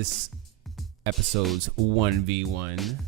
this episode's 1v1.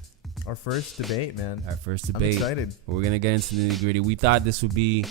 Our first debate, man. Our first debate. I'm excited. We're going to get into the nitty-gritty. We thought this would be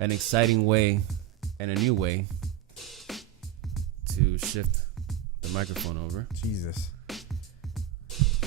an exciting way and a new way to shift the microphone over. Jesus.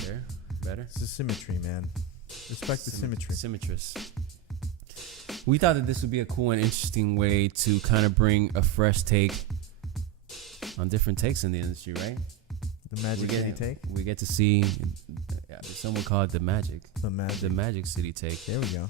There? Better? It's the symmetry, man. Respect the symmetry. Symmetrous. We thought that this would be a cool and interesting way to kind of bring a fresh take on different takes in the industry, right? The Magic City take? We get to see, some would call it the magic. The Magic City take. There we go.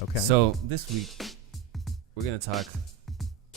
Okay. So this week, we're going to talk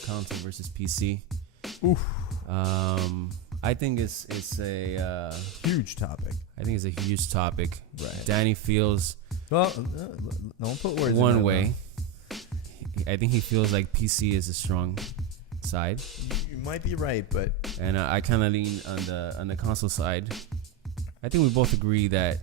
console versus PC. Oof. I think it's a huge topic. I think it's a huge topic. Right. Danny feels don't put words one in way. I think he feels like PC is a strong side. You might be right, but and I kind of lean on the console side. I think we both agree that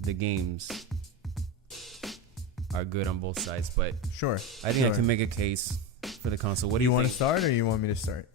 the games are good on both sides, but sure. I think I can make a case for the console. What do you want to think? start, or you want me to start?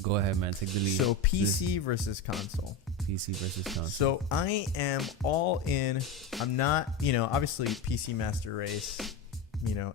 Go ahead, man. Take the lead. So PC versus console. PC versus console. So I am all in. I'm not, obviously PC Master Race,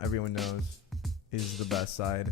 everyone knows is the best side.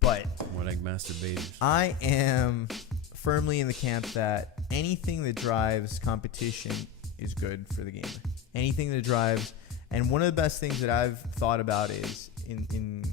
But more like masturbators. I am firmly in the camp that anything that drives competition is good for the gamer. Anything that drives, and one of the best things that I've thought about is in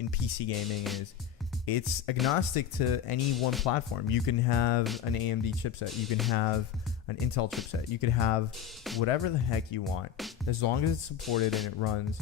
PC gaming is it's agnostic to any one platform. You can have an AMD chipset. You can have an Intel chipset. You could have whatever the heck you want. As long as it's supported and it runs,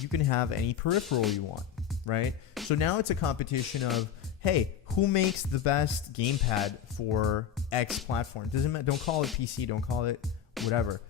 you can have any peripheral you want, right? So now it's a competition of, hey, who makes the best gamepad for X platform? Doesn't matter. Don't call it PC. Don't call it whatever.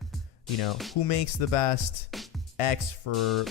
Who makes the best X for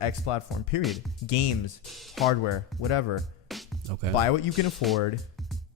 X platform, period. Games, hardware, whatever. Okay. Buy what you can afford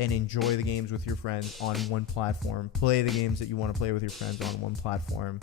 and enjoy the games with your friends on one platform. Play the games that you want to play with your friends on one platform.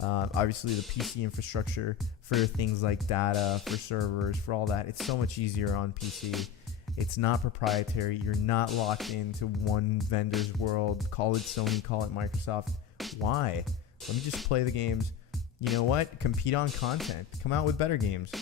Obviously, the PC infrastructure for things like data, for servers, for all that, it's so much easier on PC. It's not proprietary. You're not locked into one vendor's world. Call it Sony, call it Microsoft. Why? Let me just play the games. You know what? Compete on content. Come out with better games.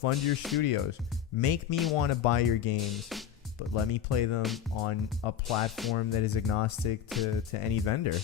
Fund your studios. Make me want to buy your games, but let me play them on a platform that is agnostic to any vendor.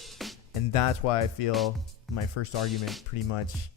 And that's why I feel my first argument pretty much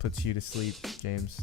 puts you to sleep, James.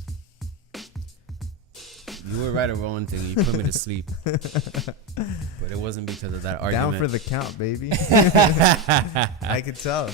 You were right or wrong thing. You put me to sleep. But it wasn't because of that argument. Down for the count, baby. I could tell.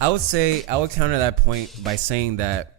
I would counter that point by saying that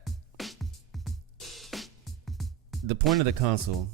the point of the console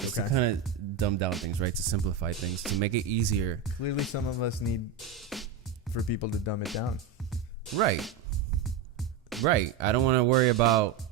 is to kind of dumb down things, right? To simplify things, to make it easier. Clearly, some of us need for people to dumb it down. Right. I don't want to worry about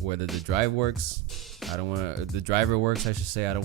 whether the drive works. The driver works, I should say. I don't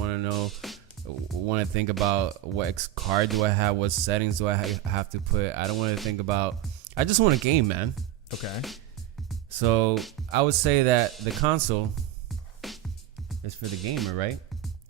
want to think about what card do I have, what settings do I have to put. I don't want to think about. I just want a game, man. Okay. So I would say that the console is for the gamer, right?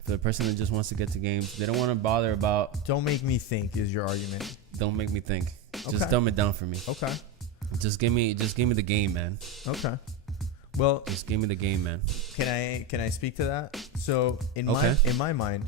For the person that just wants to get to games. They don't want to bother about. Don't make me think is your argument. Don't make me think. Okay. Just dumb it down for me. Okay. Just give me the game, man. Okay. Well, just give me the game, man. Can I speak to that? So in my mind,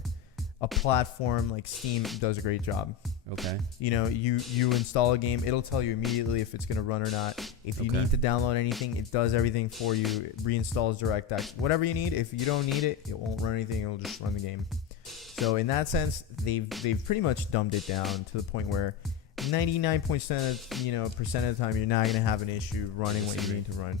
a platform like Steam does a great job. Okay. You install a game, it'll tell you immediately if it's going to run or not. If you need to download anything, it does everything for you. It reinstalls DirectX. Whatever you need. If you don't need it, it won't run anything. It'll just run the game. So in that sense, they've pretty much dumbed it down to the point where 99% of the time you're not going to have an issue running what you need to run.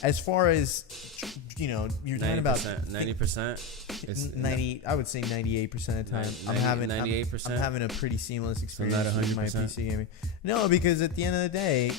As far as you're talking about 90%. 90. I would say 98% of the time. 98%. I'm having a pretty seamless experience So not with my PC gaming. No, because at the end of the day,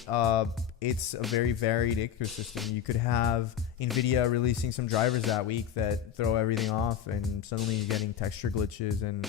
it's a very varied ecosystem. You could have NVIDIA releasing some drivers that week that throw everything off, and suddenly you're getting texture glitches. And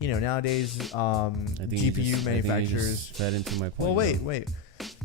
nowadays, GPU manufacturers fed into my point. Well, wait.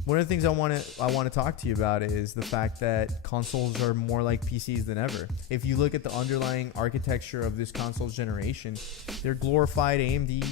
One of the things I want to talk to you about is the fact that consoles are more like PCs than ever. If you look at the underlying architecture of this console's generation, they're glorified AMD,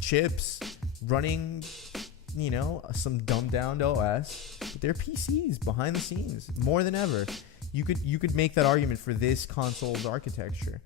chips running, some dumbed down OS, but they're PCs behind the scenes more than ever. You could make that argument for this console's architecture.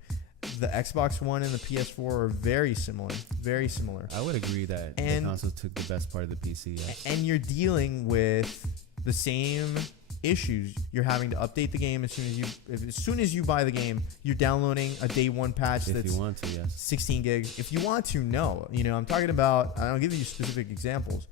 The Xbox One and the PS4 are very similar. Very similar. I would agree that the console took the best part of the PC. Yes. And you're dealing with the same issues. You're having to update the game as soon as you buy the game. You're downloading a day one patch if you want to, yes. 16 gigs. If you want to, no. I'm talking about. I'll give you specific examples.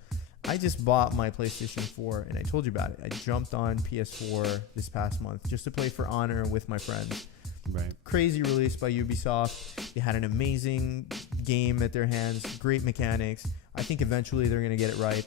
I just bought my PlayStation 4, and I told you about it. I jumped on PS4 this past month just to play For Honor with my friends. Right. Crazy release by Ubisoft. They had an amazing game at their hands. Great mechanics. I think eventually they're going to get it right.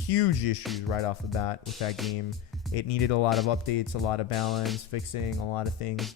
Huge issues right off the bat with that game. It needed a lot of updates, a lot of balance, fixing a lot of things.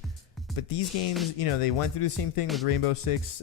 But these games, they went through the same thing with Rainbow Six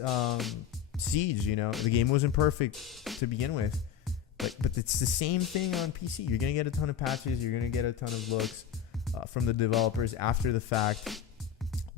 Siege. The game wasn't perfect to begin with. But it's the same thing on PC. You're going to get a ton of patches. You're going to get a ton of looks from the developers after the fact.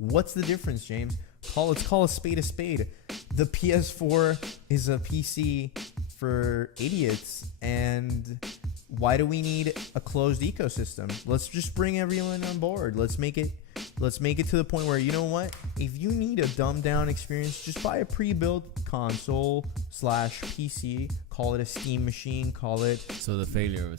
What's the difference, James? Let's call a spade a spade. The PS4 is a PC for idiots, and why do we need a closed ecosystem? Let's just bring everyone on board. Let's make it to the point where, you know what? If you need a dumbed down experience, just buy a pre-built console / PC. Call it a Steam machine. Call it. So the failure of a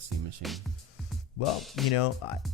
Steam machine. Well,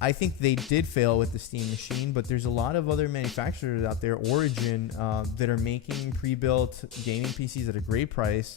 I think they did fail with the Steam machine, but there's a lot of other manufacturers out there, Origin, that are making pre-built gaming PCs at a great price,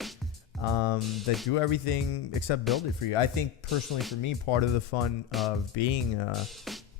that do everything except build it for you. I think personally for me, part of the fun of being a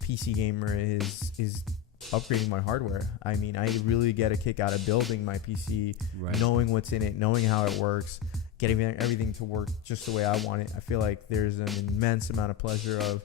PC gamer is upgrading my hardware. I mean, I really get a kick out of building my PC, right. Knowing what's in it, knowing how it works, getting everything to work just the way I want it. I feel like there's an immense amount of pleasure of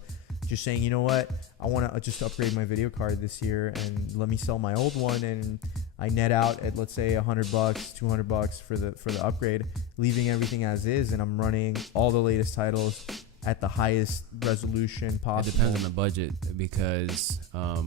just saying, you know what, I want to just upgrade my video card this year and let me sell my old one, and I net out at, let's say, $100, $200 for the upgrade, leaving everything as is, and I'm running all the latest titles at the highest resolution possible. It depends on the budget, because I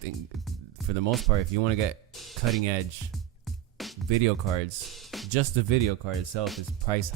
think for the most part, if you want to get cutting edge video cards, just the video card itself is priced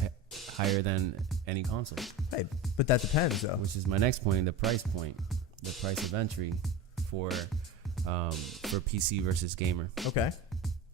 higher than any console. Right, but that depends, though. Which is my next point, the price of entry for PC versus gamer. Okay.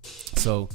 So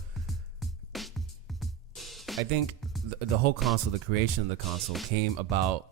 I think the whole console, the creation of the console came about,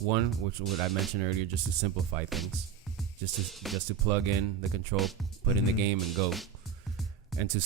one, which what I mentioned earlier, just to simplify things, just to plug in the control, put in the game and go. And to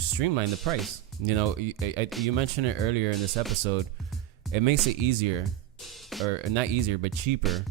streamline the price. You mentioned it earlier in this episode. It makes it easier, or not easier, but cheaper,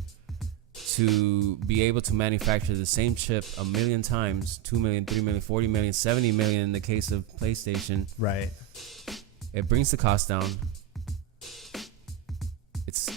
to be able to manufacture the same chip a million times, 2 million, 3 million, 40 million, 70 million in the case of PlayStation. Right. It brings the cost down. It's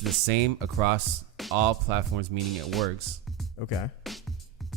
the same across all platforms, meaning it works. Okay.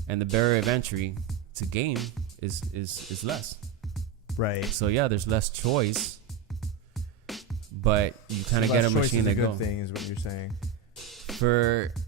And the barrier of entry to game is less. Right. So yeah, there's less choice, but you kind of get a machine that goes. Good thing is what you're saying.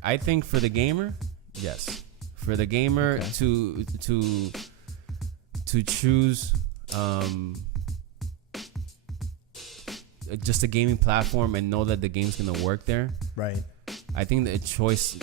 I think for the gamer, yes. For the gamer to choose just a gaming platform and know that the game's gonna work there. Right. I think the choice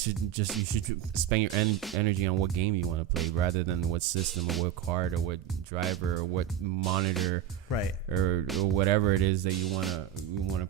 should you should spend your energy on what game you want to play rather than what system or what card or what driver or what monitor, right, or whatever it is that you wanna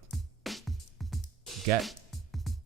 get.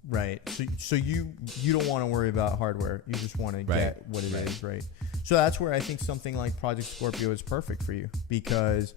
Right. So you don't want to worry about hardware. You just want to get what it is, right? So that's where I think something like Project Scorpio is perfect for you, because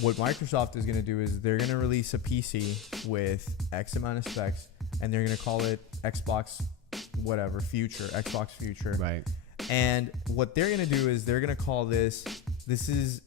what Microsoft is going to do is they're going to release a PC with X amount of specs, and they're going to call it Xbox Xbox Future. Right. And what they're going to do is they're going to call this is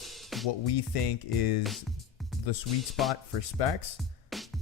what we think is the sweet spot for specs.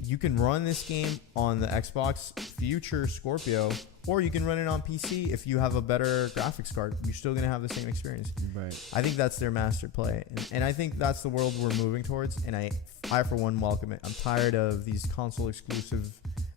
You can run this game on the Xbox Future Scorpio, or you can run it on PC if you have a better graphics card. You're still going to have the same experience. Right. I think that's their master play. And I think that's the world we're moving towards. And I I for one welcome it. I'm tired of these console exclusive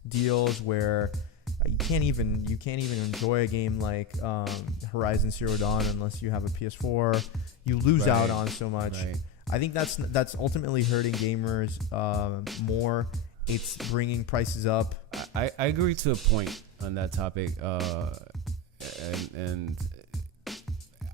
deals where you can't even enjoy a game like Horizon Zero Dawn unless you have a PS4. You lose out on so much. Right. I think that's ultimately hurting gamers more. It's bringing prices up. I agree to a point on that topic, and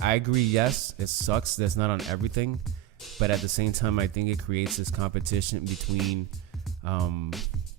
I agree. Yes, it sucks. That's not on everything, but at the same time, I think it creates this competition between.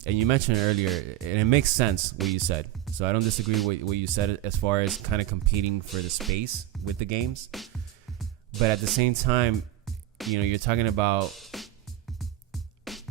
And you mentioned it earlier, and it makes sense what you said. So I don't disagree with what you said as far as kind of competing for the space with the games. But at the same time, you're talking about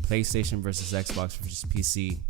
PlayStation versus Xbox versus PC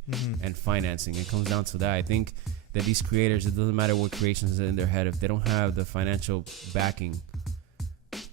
and financing. It comes down to that. I think that these creators, it doesn't matter what creations are in their head, if they don't have the financial backing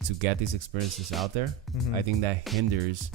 to get these experiences out there, I think that hinders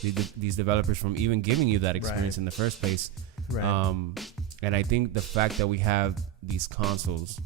these developers from even giving you that experience in the first place. And I think the fact that we have these consoles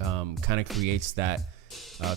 kind of creates that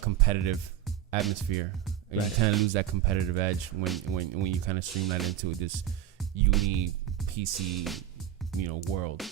competitive atmosphere. And you kind of lose that competitive edge when you kind of streamline into this uni PC world.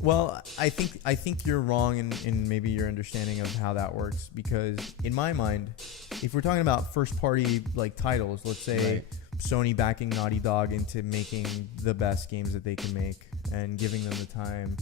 Well, I think you're wrong in maybe your understanding of how that works, because in my mind, if we're talking about first party like titles, let's say Sony backing Naughty Dog into making the best games that they can make and giving them the time,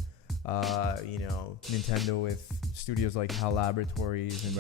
Nintendo with studios like HAL Laboratories and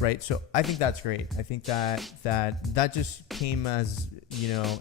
right. So I think that's great. I think that just came as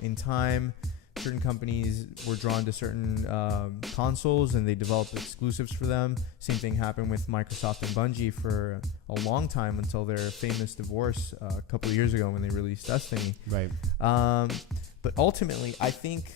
in time. Certain companies were drawn to certain consoles and they developed exclusives for them. Same thing happened with Microsoft and Bungie for a long time until their famous divorce a couple of years ago when they released Destiny. Right. But ultimately, I think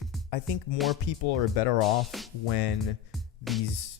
more people are better off when these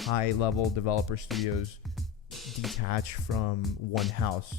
high-level developer studios detach from one house,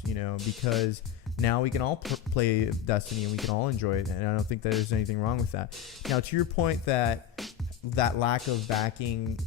because now we can all play Destiny and we can all enjoy it, and I don't think that there's anything wrong with that. Now, to your point that lack of backing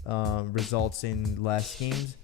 results in less games,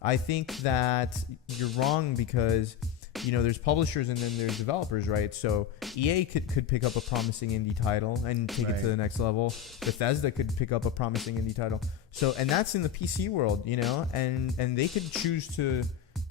I think that you're wrong because there's publishers and then there's developers, right? So EA could pick up a promising indie title and take it to the next level. Bethesda could pick up a promising indie title. So, and that's in the PC world, and they could choose to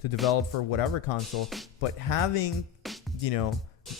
develop for whatever console, but having,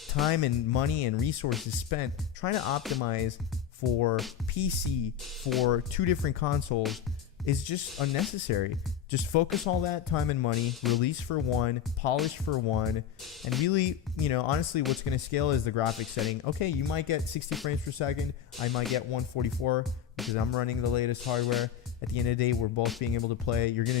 time and money and resources spent trying to optimize for PC for two different consoles is just unnecessary. Just focus all that time and money, release for one, polish for one, and really, honestly, what's going to scale is the graphics setting. Okay, you might get 60 frames per second. I might get 144 because I'm running the latest hardware. At the end of the day, we're both being able to play. You're going to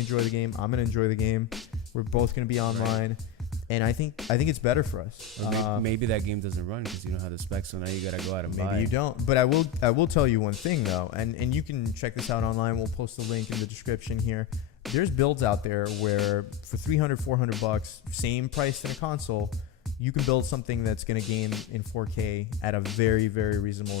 enjoy the game. I'm going to enjoy the game. We're both going to be online. Right. And I think it's better for us. Or maybe that game doesn't run because you don't have the specs, so now you gotta go out and buy. Maybe you don't. But I will tell you one thing though, and you can check this out online. We'll post the link in the description here. There's builds out there where for $300, $400, same price than a console, you can build something that's going to game in 4K at a very, very reasonable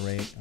rate.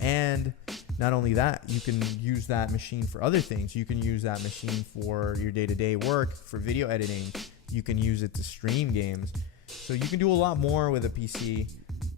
And not only that, you can use that machine for other things. You can use that machine for your day-to-day work, for video editing. You can use it to stream games. So you can do a lot more with a PC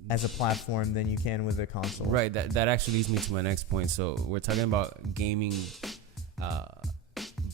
as a platform than you can with a console. Right. That actually leads me to my next point. So we're talking about gaming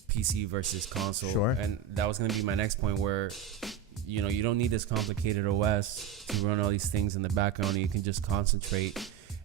PC versus console. Sure. And that was going to be my next point where, you don't need this complicated OS to run all these things in the background. And you can just concentrate.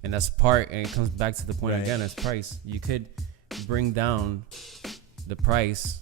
And that's and it comes back to the point again, as price. You could bring down the price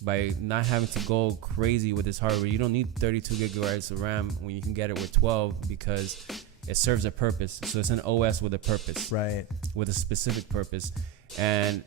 by not having to go crazy with this hardware. You don't need 32 gigabytes of RAM when you can get it with 12 because it serves a purpose. So it's an OS with a purpose. Right. With a specific purpose. And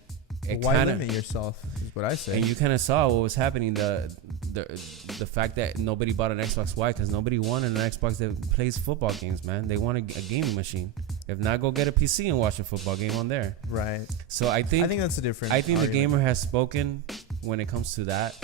why limit yourself is what I say. And you kind of saw what was happening, the fact that nobody bought an Xbox. Why? Because nobody wanted an Xbox that plays football games, man. They want a gaming machine. If not, go get a PC and watch a football game on there. Right. So I think that's a different I think argument. the gamer has spoken when it comes to that,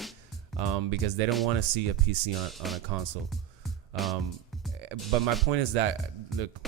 because they don't want to see a PC on a console. But my point is that, look,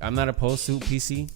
I'm not opposed to PC.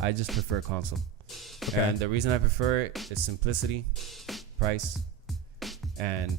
I just prefer console. Okay. And the reason I prefer it is simplicity, price, and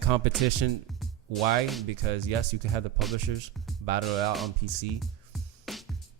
competition. Why? Because yes, you can have the publishers battle it out on PC.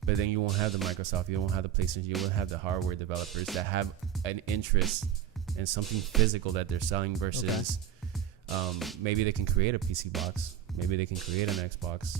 But then you won't have the Microsoft, you won't have the PlayStation, you won't have the hardware developers that have an interest in something physical that they're selling versus maybe they can create a PC box, maybe they can create an Xbox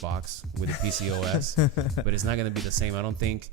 box with a PC OS, but it's not going to be the same. I don't think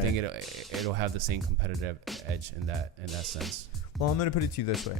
think it'll have the same competitive edge in that sense. Well, I'm going to put it to you this way.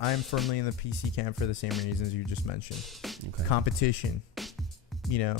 I'm firmly in the PC camp for the same reasons you just mentioned. Okay. Competition. You know,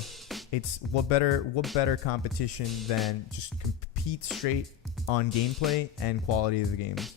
it's what better competition than just compete straight on gameplay and quality of the games.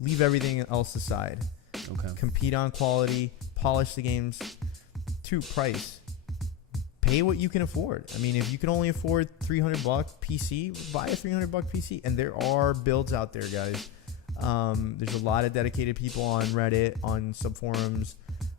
Leave everything else aside. Okay. Compete on quality, polish the games. 2, price. Pay what you can afford. I mean, if you can only afford $300 PC, buy a $300 PC. And there are builds out there, guys. There's a lot of dedicated people on Reddit, on subforums,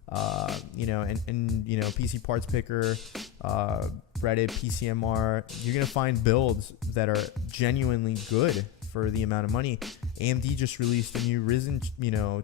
and PC Parts Picker, Reddit, PCMR. You're gonna find builds that are genuinely good for the amount of money. AMD just released a new Ryzen,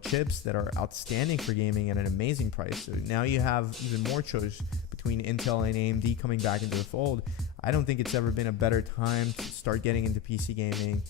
chips that are outstanding for gaming at an amazing price. So now you have even more choice between Intel and AMD coming back into the fold. I don't think it's ever been a better time to start getting into PC gaming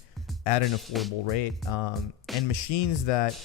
at an affordable rate, and machines that,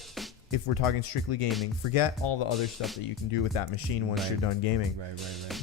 if we're talking strictly gaming, forget all the other stuff that you can do with that machine once you're done gaming. Right.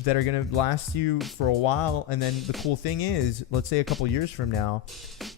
That are going to last you for a while. And then the cool thing is, let's say a couple years from now,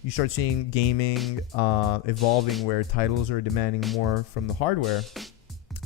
you start seeing gaming evolving where titles are demanding more from the hardware,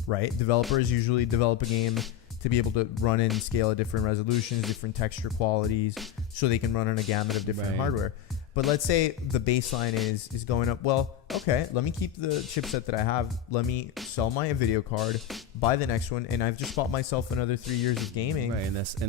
right? Developers usually develop a game to be able to run and scale at different resolutions, different texture qualities, so they can run on a gamut of different hardware. But let's say the baseline is going up. Well, okay, let me keep the chipset that I have. Let me sell my video card, buy the next one, and I've just bought myself another 3 years of gaming. Right, and that's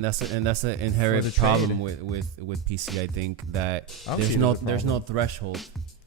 an inherent problem with PC. I think that there's no threshold.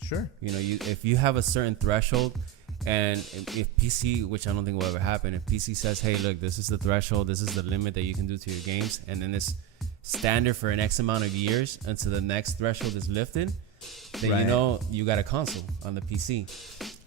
Sure. If you have a certain threshold, and if PC, which I don't think will ever happen, if PC says, hey, look, this is the threshold, this is the limit that you can do to your games, and then it's standard for an X amount of years until the next threshold is lifted, then you got a console on the PC.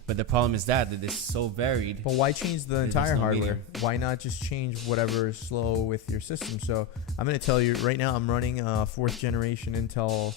But the problem is that it's so varied. But why change the entire hardware? Why not just change whatever is slow with your system? So I'm going to tell you right now, I'm running a 4th generation Intel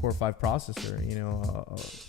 Core 5 processor,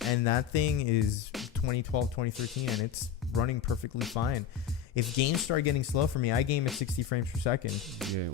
and that thing is 2012, 2013, and it's running perfectly fine. If games start getting slow for me, I game at 60 frames per second. Yeah,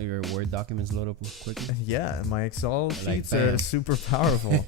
your Word documents load up quickly? Yeah, my Excel sheets are super powerful.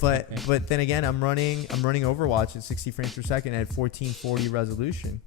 but then again, I'm running Overwatch at 60 frames per second at 1440 resolution.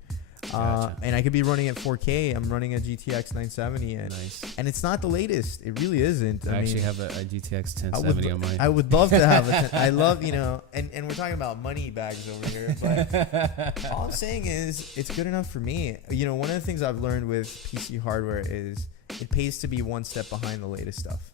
Gotcha. And I could be running at 4K. I'm running a GTX 970, and it's not the latest. It really isn't. I actually have a GTX 1070 on mine. I would love to have I love, and we're talking about money bags over here, but all I'm saying is it's good enough for me. One of the things I've learned with PC hardware is it pays to be one step behind the latest stuff.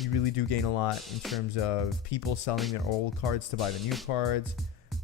You really do gain a lot in terms of people selling their old cards to buy the new cards.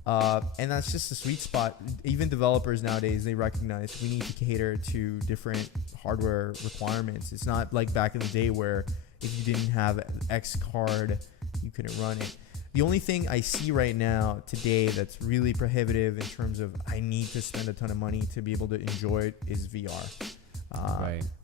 And that's just the sweet spot. Even developers nowadays, they recognize we need to cater to different hardware requirements. It's not like back in the day where if you didn't have X card, you couldn't run it. The only thing I see right now today that's really prohibitive in terms of I need to spend a ton of money to be able to enjoy it is VR.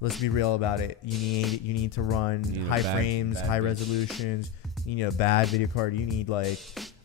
Let's be real about it. You need to run high frames, high resolutions. You need a bad video card. You need like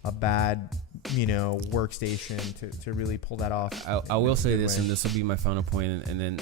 a bad workstation to really pull that off. I will say this, and this will be my final point, and then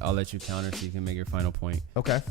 I'll let you counter so you can make your final point. Okay.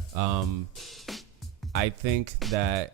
I think that,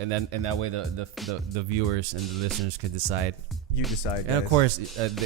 and that way the viewers and the listeners could decide. You decide, guys. And of course,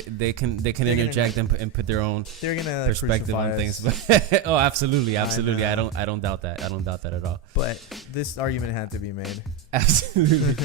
they can interject and put their own perspective on things. But oh, absolutely. I don't doubt that. I don't doubt that at all. But this argument had to be made. Absolutely.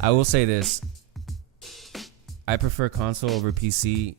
I will say this. I prefer console over PC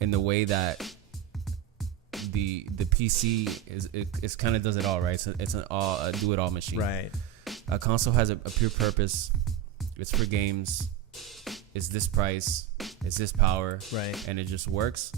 in the way that the PC is kind of does it all, right? So it's a do it all machine. Right. A console has a pure purpose. It's for games. It's this price. It's this power. Right. And it just works.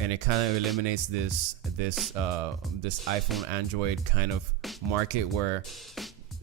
And it kind of eliminates this iPhone Android kind of market where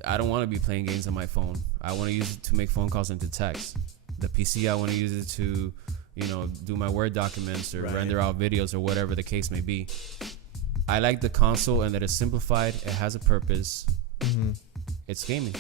I don't want to be playing games on my phone. I want to use it to make phone calls and to text. The PC, I want to use it to do my Word documents or Right. render out videos or whatever the case may be. I like the console and that it's simplified. It has a purpose. Mm-hmm. It's gaming.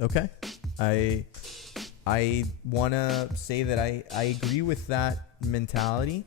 Okay. I want to say that I agree with that mentality,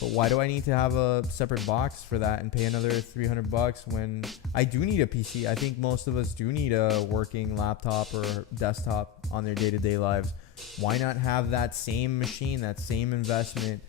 but why do I need to have a separate box for that and pay another $300 when I do need a PC? I think most of us do need a working laptop or desktop on their day-to-day lives. Why not have that same machine, that same investment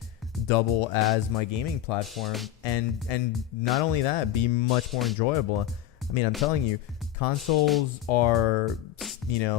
double as my gaming platform, and not only that, be much more enjoyable? I mean, I'm telling you, consoles are,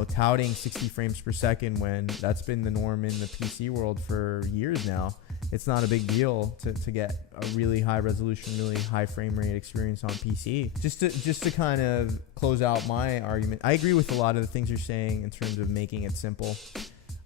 touting 60 frames per second when that's been the norm in the PC world for years now. It's not a big deal to get a really high resolution, really high frame rate experience on PC. Just to kind of close out my argument, I agree with a lot of the things you're saying in terms of making it simple.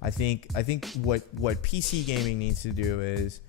I think what PC gaming needs to do is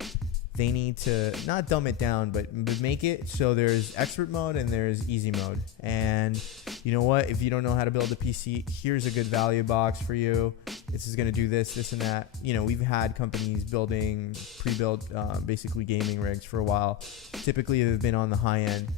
they need to not dumb it down, but make it so there's expert mode and there's easy mode. And you know what? If you don't know how to build a PC, here's a good value box for you. This is going to do this, this, and that. We've had companies building pre-built, basically gaming rigs for a while. Typically, they've been on the high end.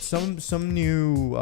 Some new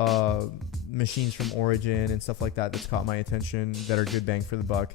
machines from Origin and stuff like that's caught my attention that are good bang for the buck.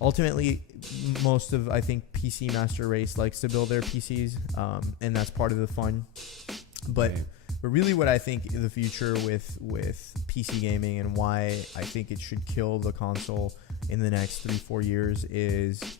Ultimately, most of, I think, PC Master Race likes to build their PCs, and that's part of the fun. But really what I think the future with PC gaming and why I think it should kill the console in the next 3-4 years is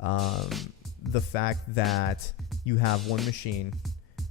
the fact that you have one machine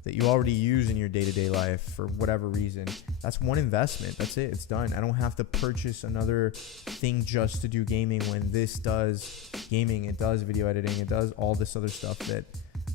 that you already use in your day-to-day life for whatever reason. That's one investment. That's it. It's done. I don't have to purchase another thing just to do gaming when this does gaming. It does video editing. It does all this other stuff that,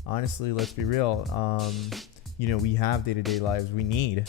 honestly, let's be real, we have day-to-day lives we need.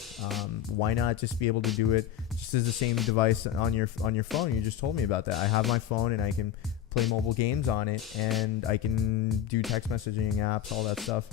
Why not just be able to do it just as the same device on your phone? You just told me about that. I have my phone and I can play mobile games on it, and I can do text messaging apps, all that stuff.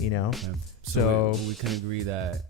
Okay. So we can agree that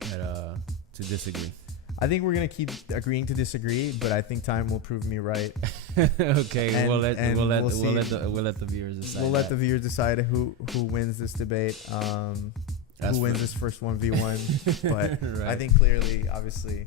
to disagree. I think we're gonna keep agreeing to disagree, but I think time will prove me right. Okay, And- we'll let and the viewers decide. We'll let the viewers decide who wins this debate. That's Who wins fair. this first 1v1. But Right. I think clearly, obviously,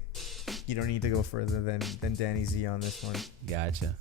you don't need to go further than Danny Z on this one. Gotcha.